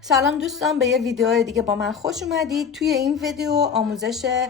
سلام دوستان، به یه ویدیو دیگه با من خوش اومدید. توی این ویدیو آموزش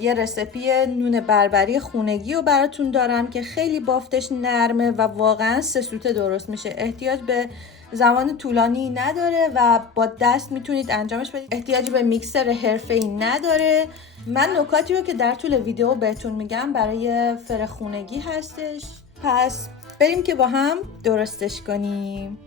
یه رسیپی نون بربری خونگی رو براتون دارم که خیلی بافتش نرمه و واقعا سه سوته درست میشه. احتیاج به زمان طولانی نداره و با دست میتونید انجامش بدید. احتیاجی به میکسر حرفه‌ای نداره. من نکاتی رو که در طول ویدیو بهتون میگم برای فر خونگی هستش. پس بریم که با هم درستش کنیم.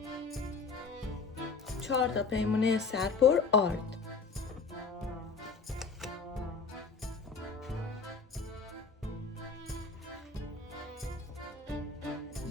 4 تا پیمانه سرپر آرد،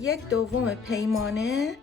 1/2 پیمانه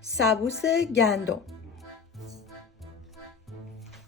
سبوس گندم،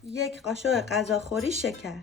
1 قاشق غذاخوری شکر،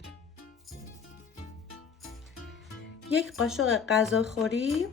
1 قاشق غذاخوری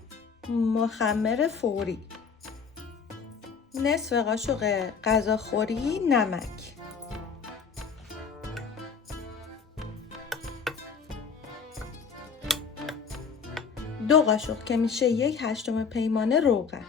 مخمر فوری، نصف قاشق غذاخوری نمک، 2 قاشق که میشه 1/8 پیمانه روغن،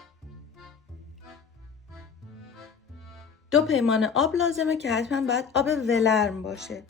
2 پیمانه آب لازمه که حتما باید آب ولرم باشه،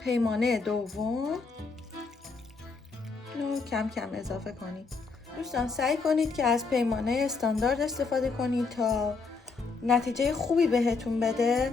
پیمانه دوم رو کم کم اضافه کنید. دوستان سعی کنید که از پیمانه استاندارد استفاده کنید تا نتیجه خوبی بهتون بده.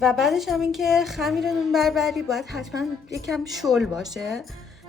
و بعدش هم این که خمیر نون بربری باید حتما یکم شل باشه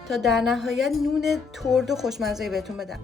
تا در نهایت نون ترد و خوشمزه بهتون بده.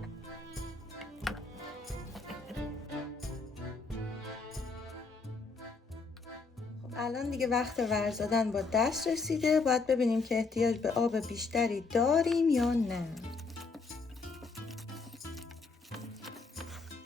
خب الان دیگه وقت ورز دادن با دست رسیده. باید ببینیم که احتیاج به آب بیشتری داریم یا نه.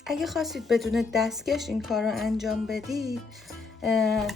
اگه خواستید بدون دستکش این کار رو انجام بدید،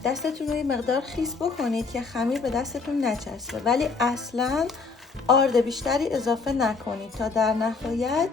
دستتون رو یه مقدار خیس بکنید که خمیر به دستتون نچسبه، ولی اصلا آرد بیشتری اضافه نکنید تا در نهایت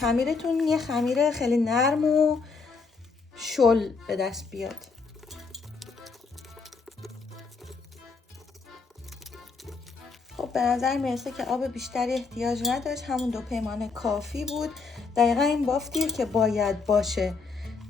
خمیرتون یه خمیر خیلی نرم و شل به دست بیاد. خب به نظر میرسه که آب بیشتری احتیاج نداشت، همون 2 پیمانه کافی بود. دقیقا این بافتیه که باید باشه،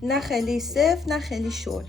نه خیلی سفت نه خیلی شل.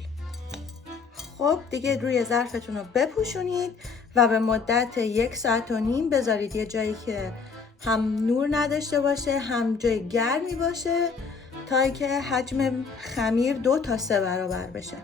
خب دیگه روی ظرفتون رو بپوشونید و به مدت 1.5 ساعت بذارید یه جایی که هم نور نداشته باشه هم جای گرمی باشه تا اینکه حجم خمیر 2 تا 3 برابر بشه.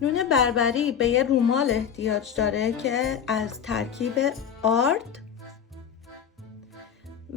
نون بربری به یه رومال احتیاج داره که از ترکیب آرد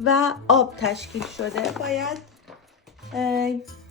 و آب تشکیل شده. باید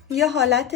یه حالت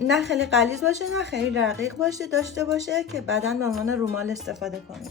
نه خیلی غلیظ باشه نه خیلی رقیق باشه داشته باشه که بعداً به عنوان رومال استفاده کنید.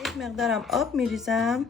یک مقدارم آب میریزم،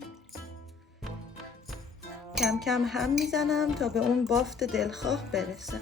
کم کم هم میزنم تا به اون بافت دلخواه برسه.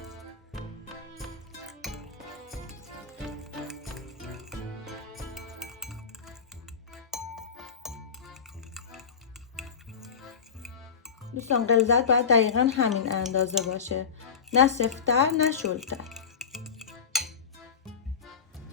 دوستان غلظت باید دقیقاً همین اندازه باشه، نه سفت‌تر نه شلتر.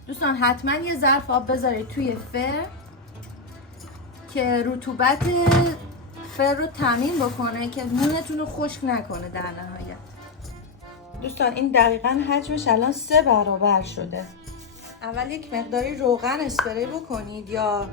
دوستان حتما یه ظرف آب بذارید توی فر که رطوبت فر رو تامین بکنه که نونتون رو خشک نکنه در نهایت. دوستان این دقیقاً حجمش الان 3 برابر شده. اول یک مقداری روغن اسپری بکنید یا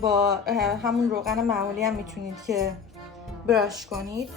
با همون روغن معمولی هم میتونید که براش کنید.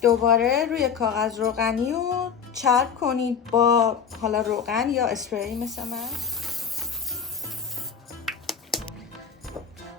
دوباره روی کاغذ روغنی رو چرب کنید با حالا روغن یا اسپری مثل من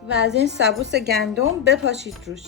و از این سبوس گندم بپاشید روش.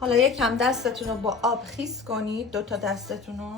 حالا یکم دستتون رو با آب خیس کنید، 2 تا دستتون رو،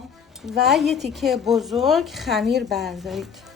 و یه تیکه بزرگ خمیر بردارید.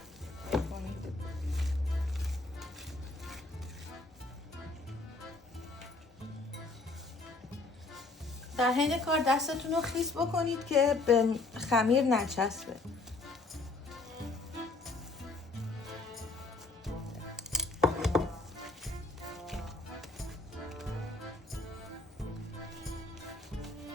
در حین کار دستتون رو خیس بکنید که به خمیر نچسبه.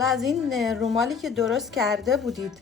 حالا از این رومالی که درست کرده بودید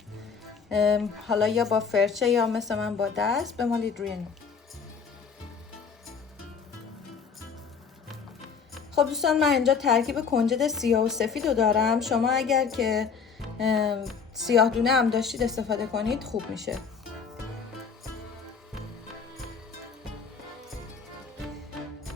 حالا یا با فرچه یا مثل من با دست بمالید روی نون. خب دوستان من اینجا ترکیب کنجد سیاه و سفید رو دارم. شما اگر که سیاه دونه هم داشتید استفاده کنید خوب میشه.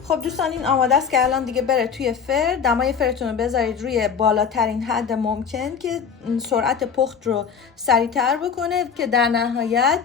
خب دوستان این آماده است که الان دیگه بره توی فر. دمای فرتون رو بذارید روی بالاترین حد ممکن که سرعت پخت رو سریعتر بکنه که در نهایت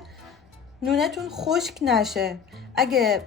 نونتون خشک نشه. اگه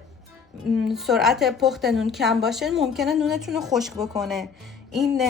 سرعت پخت نون کم باشه ممکنه نونتون رو خشک بکنه. این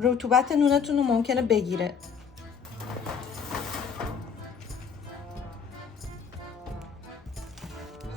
رطوبت نونتون رو ممکنه بگیره.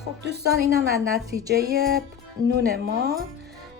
خب دوستان اینم از نتیجه نون ما.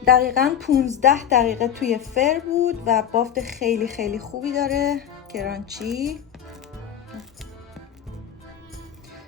دقیقاً 15 دقیقه توی فر بود و بافت خیلی خیلی خوبی داره. کرانچی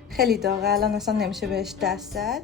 خیلی داغه، الان اصلا نمیشه بهش دست زد.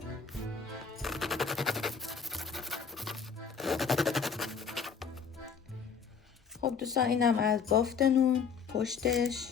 خب دوستان اینم از بافت نون پشتش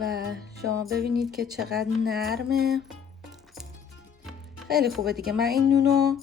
و شما ببینید که چقدر نرمه. خیلی خوبه دیگه. من این نونو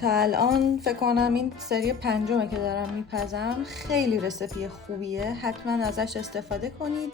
تا الان فکر کنم این سری 5مه که دارم میپزم. خیلی رسیپی خوبیه، حتما ازش استفاده کنید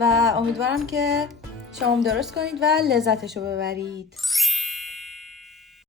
و امیدوارم که شما درست کنید و لذتشو ببرید.